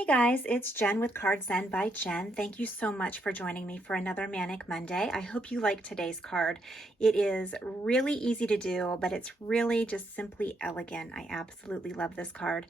Hey guys, it's Jen with Card Zen by Jen. Thank you so much for joining me for another Manic Monday. I hope you like today's card. It is really easy to do, but it's really just simply elegant. I absolutely love this card.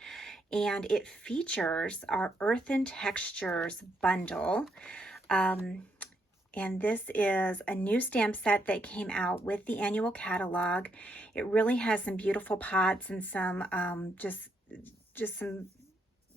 And it features our Earthen Textures bundle. And this is a new stamp set that came out with the annual catalog. It really has some beautiful pots and some just some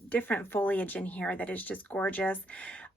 different foliage in here that is just gorgeous.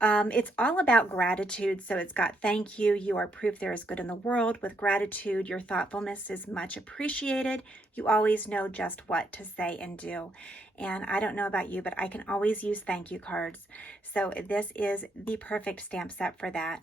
It's all about gratitude. So it's got thank you. You are proof there is good in the world. With gratitude, your thoughtfulness is much appreciated. You always know just what to say and do. And I don't know about you, but I can always use thank you cards. So this is the perfect stamp set for that.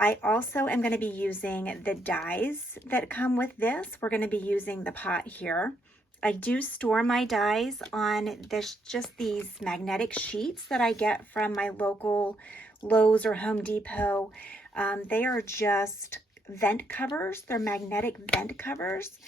I also am going to be using the dies that come with this. We're going to be using the pot here. I do store my dies on just these magnetic sheets that I get from my local Lowe's or Home Depot. They are just vent covers. They're magnetic vent covers.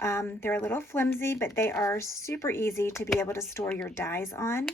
They're a little flimsy, but they are super easy to be able to store your dies on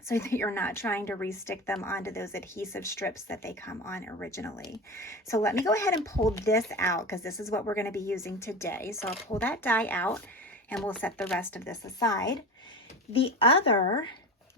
so that you're not trying to re-stick them onto those adhesive strips that they come on originally. So let me go ahead and pull this out because this is what we're going to be using today. So I'll pull that die out and we'll set the rest of this aside. The other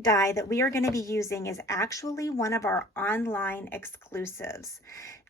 die that we are going to be using is actually one of our online exclusives.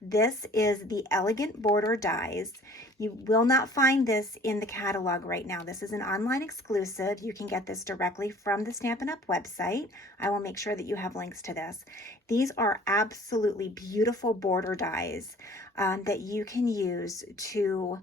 This is the Elegant Border dies. You will not find this in the catalog right now. This is an online exclusive. You can get this directly from the Stampin' Up! Website. I will make sure that you have links to this. These are absolutely beautiful border dies that you can use to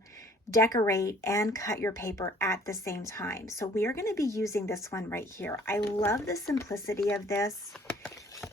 decorate and cut your paper at the same time. So we are going to be using this one right here. I love the simplicity of this.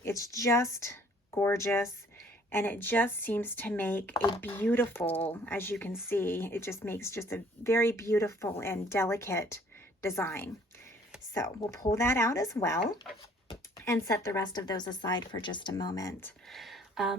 It's just gorgeous and it just seems to make a beautiful, as you can see, it just makes just a very beautiful and delicate design. So we'll pull that out as well and set the rest of those aside for just a moment.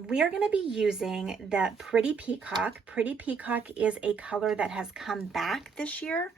We are going to be using the Pretty Peacock. Pretty Peacock is a color that has come back this year.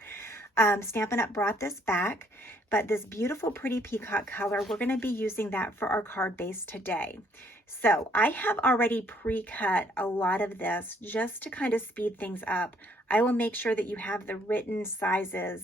Stampin' Up! Brought this back, but this beautiful Pretty Peacock color, we're going to be using that for our card base today. So I have already pre-cut a lot of this just to kind of speed things up. I will make sure that you have the written sizes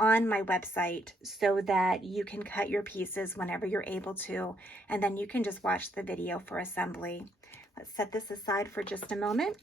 on my website so that you can cut your pieces whenever you're able to, and then you can just watch the video for assembly. Let's set this aside for just a moment.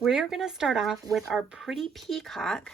We're going to start off with our Pretty Peacock,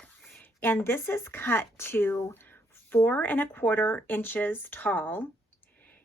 and this is cut to 4 1/4 inches tall,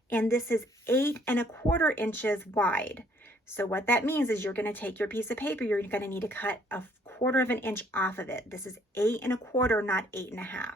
and this is 8 1/4 inches wide. So what that means is you're going to take your piece of paper, you're going to need to cut 1/4 of an inch off of it. This is 8 1/4, not 8 1/2.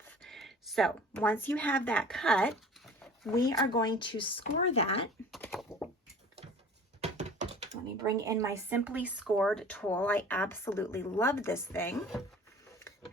So once you have that cut, we are going to score that. Let me bring in my Simply Scored tool. I absolutely love this thing.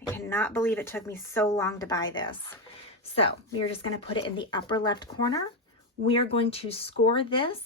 I cannot believe it took me so long to buy this. So we are just going to put it in the upper left corner. We are going to score this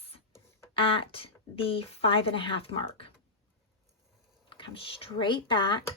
at the 5 1/2 mark. Come straight back.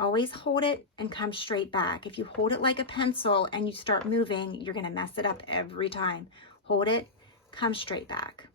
Always hold it and come straight back. If you hold it like a pencil and you start moving, you're going to mess it up every time. Hold it, come straight back.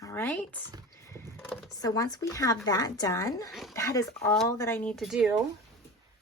All right. So once we have that done, that is all that I need to do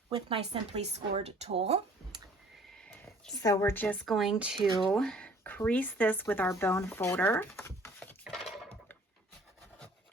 with my Simply Scored tool. So we're just going to crease this with our bone folder.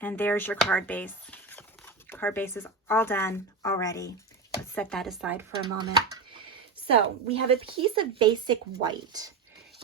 And there's your card base. Card base is all done already. Let's set that aside for a moment. So we have a piece of basic white,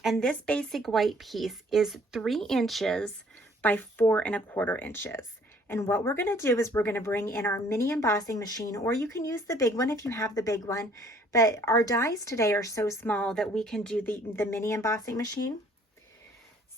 and this basic white piece is 3 inches by 4 1/4 inches. And what we're going to do is we're going to bring in our mini embossing machine, or you can use the big one if you have the big one, but our dies today are so small that we can do the mini embossing machine.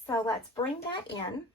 So let's bring that in.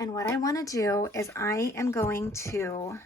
And what I want to do is I am going to,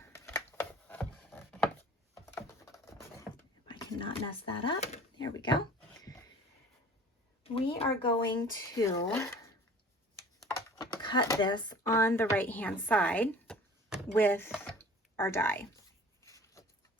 not mess that up. Here we go. We are going to cut this on the right hand side with our die.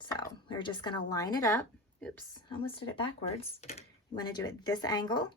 So we're just going to line it up. Oops, almost did it backwards. I'm going to do it this angle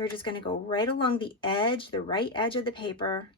We're just going to go right along the edge, the right edge of the paper.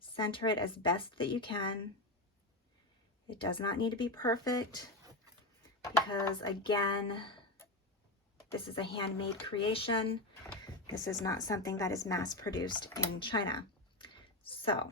Center it as best that you can. It does not need to be perfect because, again, this is a handmade creation. This is not something that is mass produced in China. So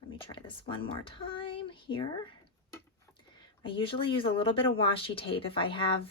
let me try this one more time here. I usually use a little bit of washi tape if I have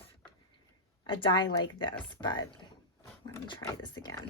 a die like this, but let me try this again.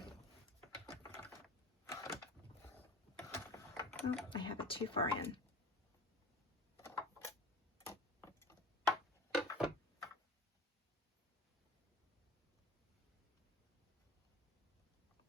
Oh, I have it too far in.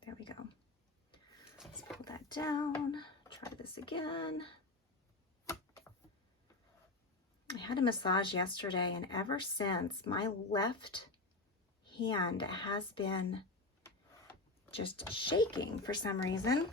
There we go. Let's pull that down. Try this again. I had a massage yesterday, and ever since, my left hand has been just shaking for some reason.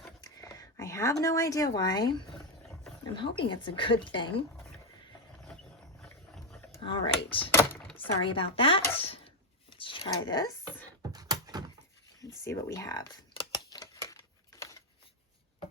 I have no idea why. I'm hoping it's a good thing. All right. Sorry about that. Let's try this. Let's see what we have.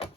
All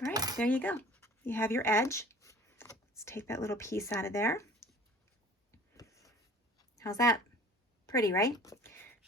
right, there you go. You have your edge. Let's take that little piece out of there. How's that? Pretty, right?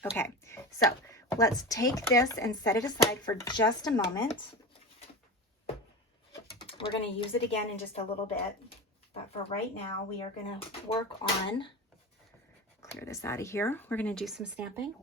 Okay, so let's take this and set it aside for just a moment. We're going to use it again in just a little bit, but for right now, we are going to work on, clear this out of here. We're going to do some stamping.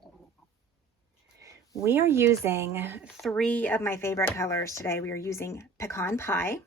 We are using 3 of my favorite colors today. We are using Pecan Pie,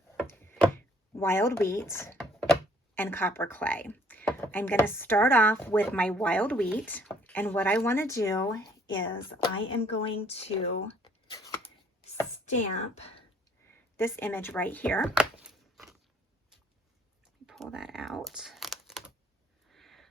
Wild Wheat, and Copper Clay. I'm going to start off with my Wild Wheat, and what I want to do is I am going to stamp this image right here. Pull that out.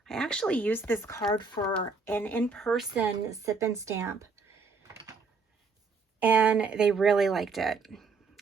I actually used this card for an in-person sip and stamp, and they really liked it.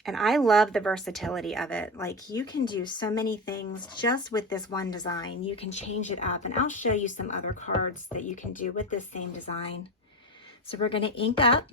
And I love the versatility of it. Like, you can do so many things just with this one design. You can change it up, and I'll show you some other cards that you can do with this same design. So we're going to ink up,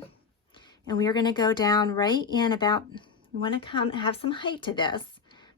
and we are going to go down right in about, you want to have some height to this,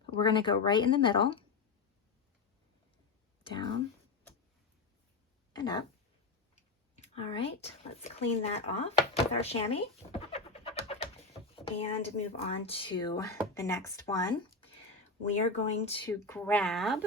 but we're going to go right in the middle, down and up. All right, let's clean that off with our chamois and move on to the next one. We are going to grab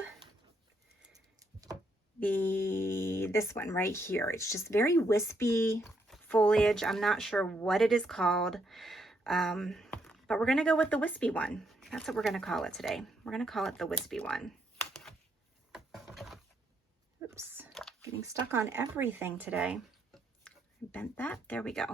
this one right here. It's just very wispy foliage. I'm not sure what it is called, but we're going to go with the wispy one. That's what we're going to call it today. We're going to call it the wispy one. Oops, getting stuck on everything today. I bent that. There we go.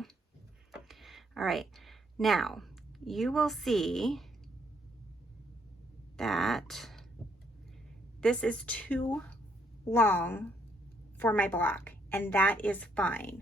All right. Now, you will see that this is too long for my block, and that is fine.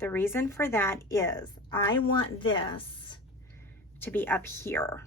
The reason for that is I want this to be up here.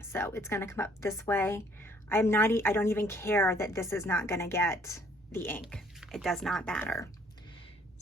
So it's going to come up this way. I don't even care that this is not going to get the ink. It does not matter.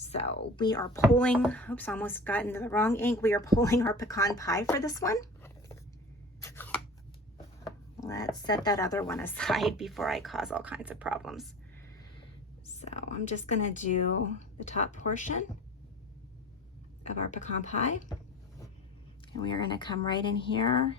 So we are pulling, oops, almost got into the wrong ink. We are pulling our Pecan Pie for this one. Let's set that other one aside before I cause all kinds of problems. So I'm just going to do the top portion of our Pecan Pie. And we are going to come right in here.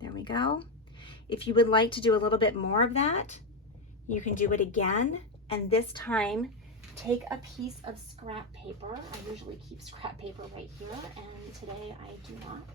There we go. If you would like to do a little bit more of that, you can do it again, and this time take a piece of scrap paper. I usually keep scrap paper right here, and today I do not.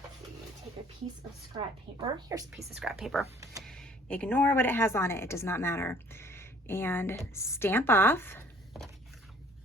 Let's see, take a piece of scrap paper. Here's a piece of scrap paper. Ignore what it has on it. It does not matter. And stamp off,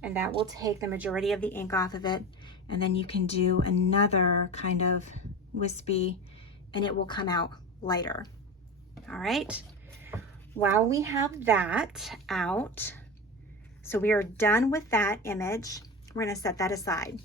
and that will take the majority of the ink off of it, and then you can do another kind of wispy, and it will come out lighter. All right. While we have that out, so we are done with that image, we're going to set that aside.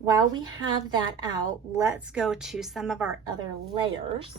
While we have that out, let's go to some of our other layers.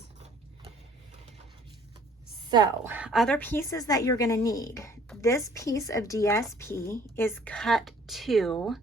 So, other pieces that you're going to need. This piece of DSP is cut to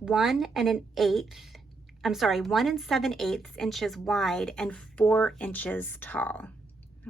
1 7/8 inches wide and 4 inches tall.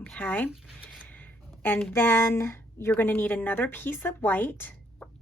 Okay. And then you're going to need another piece of white,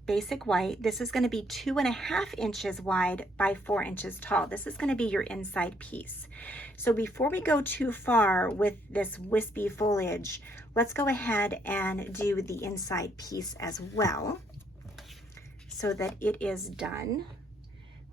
basic white. This is going to be 2.5 inches wide by 4 inches tall. This is going to be your inside piece. So before we go too far with this wispy foliage, let's go ahead and do the inside piece as well so that it is done.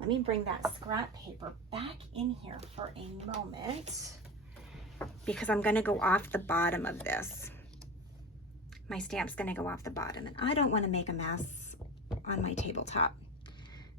Let me bring that scrap paper back in here for a moment because I'm going to go off the bottom of this. My stamp's going to go off the bottom and I don't want to make a mess on my tabletop.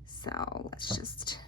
So let's just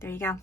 there you go.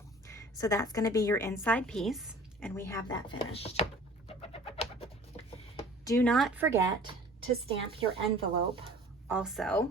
So that's going to be your inside piece and we have that finished. Do not forget to stamp your envelope also.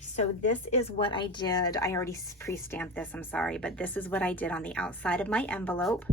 So this is what I did. I already pre-stamped this, I'm sorry, but this is what I did on the outside of my envelope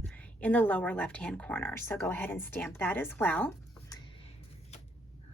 in the lower left-hand corner. So go ahead and stamp that as well.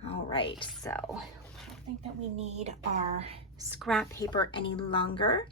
All right, so I don't think that we need our scrap paper any longer,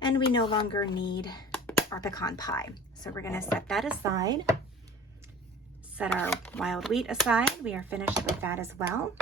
and we no longer need our pecan pie. So we're gonna set that aside. Set our wild wheat aside. We are finished with that as well.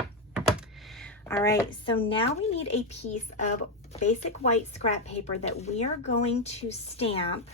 All right, so now we need a piece of basic white scrap paper that we are going to stamp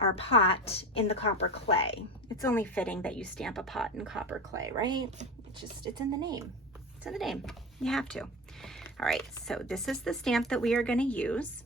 our pot in the copper clay. It's only fitting that you stamp a pot in copper clay, right? It's in the name. It's in the name. You have to. All right, so this is the stamp that we are going to use.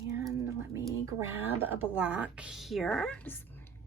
And let me grab a block here. Just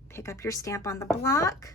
pick up your stamp on the block.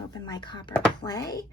Open my copper clay.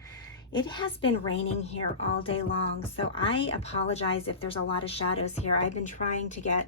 It has been raining here all day long, so I apologize if there's a lot of shadows here. I've been trying to get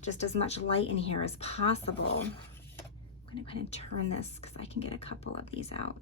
just as much light in here as possible. I'm going to kind of turn this because I can get a couple of these out.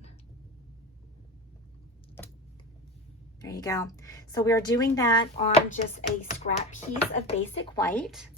There you go. So we are doing that on just a scrap piece of basic white.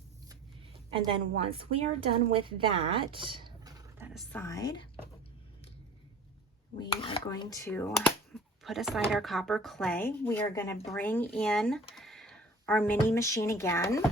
And then once we are done with that, put that aside, we are going to put aside our copper clay. We are going to bring in our mini machine again.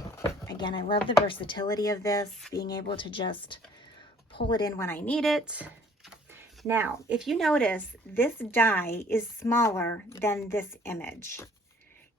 Again, I love the versatility of this, being able to just pull it in when I need it. Now, if you notice, this die is smaller than this image.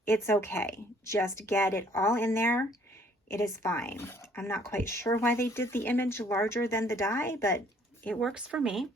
It's okay. Just get it all in there. It is fine. I'm not quite sure why they did the image larger than the die, but it works for me.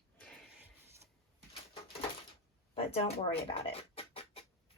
But don't worry about it.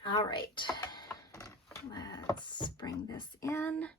All right, let's bring this in.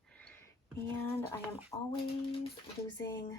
And I am always losing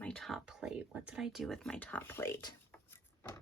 my top plate. What did I do with my top plate? Let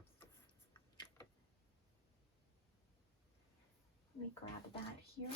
me grab that here.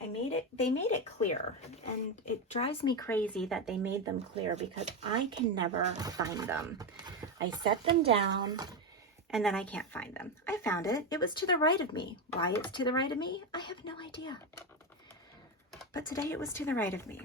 They made it clear, and it drives me crazy that they made them clear because I can never find them. I set them down and then I can't find them. I found it. It was to the right of me. Why it's to the right of me, I have no idea. But today it was to the right of me.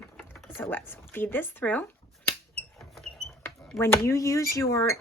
So let's feed this through. When you use your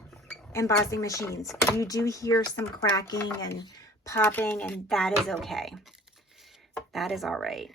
embossing machines, you do hear some cracking and popping, and that is okay. That is all right.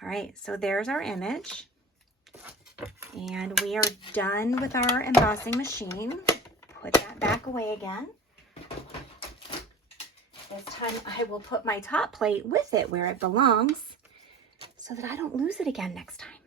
All right, so there's our image. And we are done with our embossing machine. Put that back away again. This time I will put my top plate with it where it belongs so that I don't lose it again next time.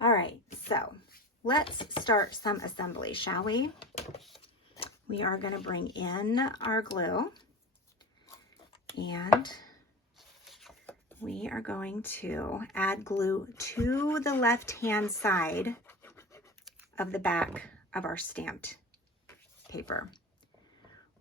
All right, so let's start some assembly, shall we? We are going to bring in our glue and we are going to add glue to the left-hand side of the back of our stamped paper.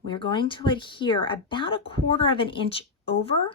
We're going to adhere about 1/4 of an inch over.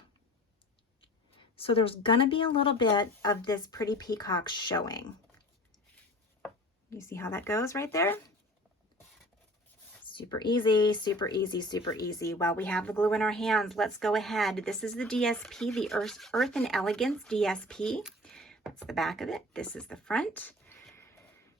So there's gonna be a little bit of this pretty peacock showing. You see how that goes right there? Super easy, super easy, super easy. While we have the glue in our hands, let's go ahead. This is the DSP, the Earthen Elegance DSP. That's the back of it. This is the front.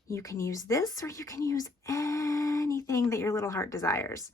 You can use this or you can use anything that your little heart desires.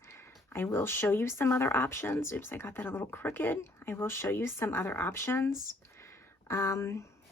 I will show you some other options. Oops, I got that a little crooked. I will show you some other options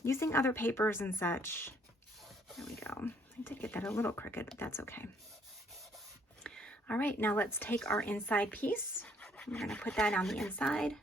using other papers and such. There we go. I did get that a little crooked, but that's okay. All right, now let's take our inside piece. We're going to put that on the inside.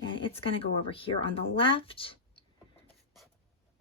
And it's going to go over here on the left.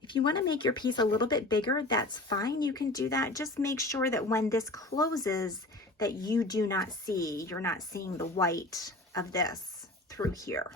If you want to make your piece a little bit bigger, that's fine. You can do that. Just make sure that when this closes, that you do not see, you're not seeing the white of this through here,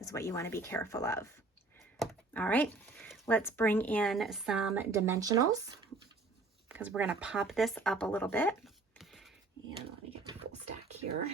is what you want to be careful of. All right, let's bring in some dimensionals, because we're going to pop this up a little bit. And let me get the full stack here.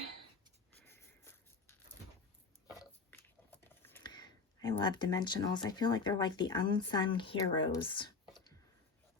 I love dimensionals. I feel like they're like the unsung heroes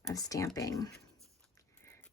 of stamping,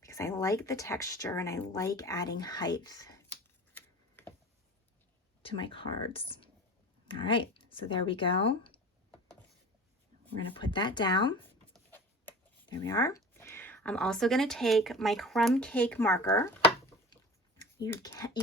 because I like the texture and I like adding height to my cards. All right, so there we go. We're going to put that down. There we are. I'm also going to take my crumb cake marker. You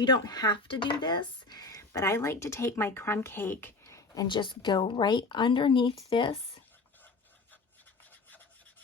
don't have to do this, but I like to take my crumb cake and just go right underneath this.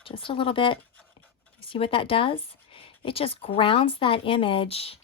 Just a little bit. See what that does? It just grounds that image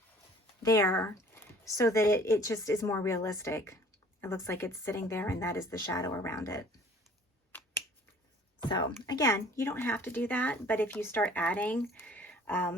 there so that it just is more realistic. It looks like it's sitting there and that is the shadow around it. So again, you don't have to do that, but if you start adding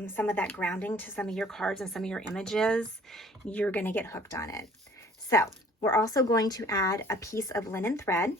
some of that grounding to some of your cards and some of your images, you're going to get hooked on it. So we're also going to add a piece of linen thread.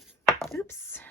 Oops.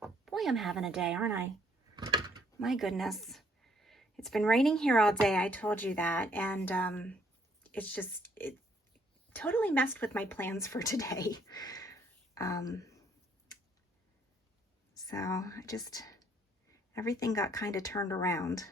Boy, I'm having a day, aren't I? My goodness. It's been raining here all day. I told you that. And it totally messed with my plans for today. So everything got kind of turned around.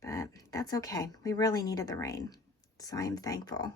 But that's okay. We really needed the rain. So I am thankful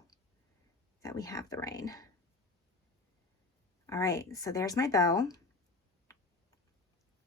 that we have the rain. All right, so there's my bow.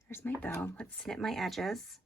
There's my bow. Let's snip my edges.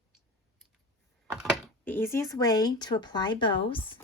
The easiest way to apply bows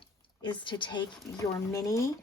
is to take your mini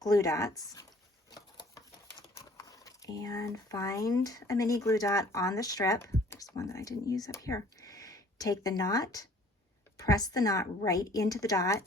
glue dots and find a mini glue dot on the strip. There's one that I didn't use up here. Take the knot, press the knot right into the dot,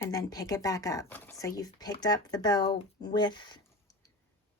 and then pick it back up. So you've picked up the bow with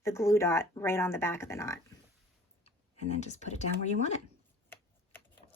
the glue dot right on the back of the knot. And then just put it down where you want it.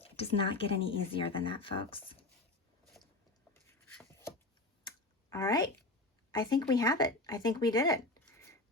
It does not get any easier than that, folks. All right, I think we have it. I think we did it.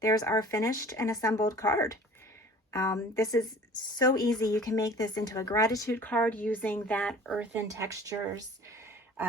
There's our finished and assembled card. This is so easy. You can make this into a gratitude card using that Earthen Textures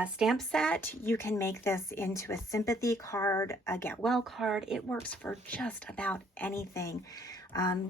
stamp set. You can make this into a sympathy card, a get well card. It works for just about anything,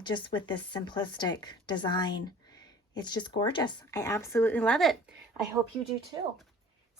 just with this simplistic design. It's just gorgeous. I absolutely love it. I hope you do too.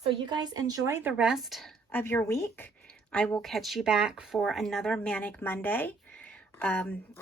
So you guys enjoy the rest of your week. I will catch you back for another Manic Monday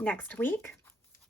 next week.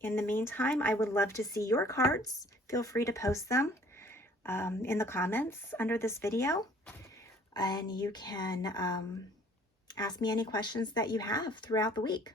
In the meantime, I would love to see your cards. Feel free to post them in the comments under this video. And you can ask me any questions that you have throughout the week.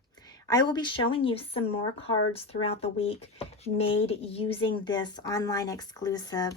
I will be showing you some more cards throughout the week made using this online exclusive,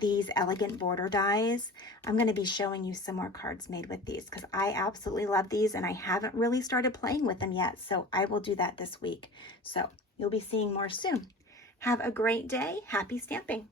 these elegant border dies. I'm going to be showing you some more cards made with these because I absolutely love these and I haven't really started playing with them yet. So I will do that this week. So you'll be seeing more soon. Have a great day. Happy stamping.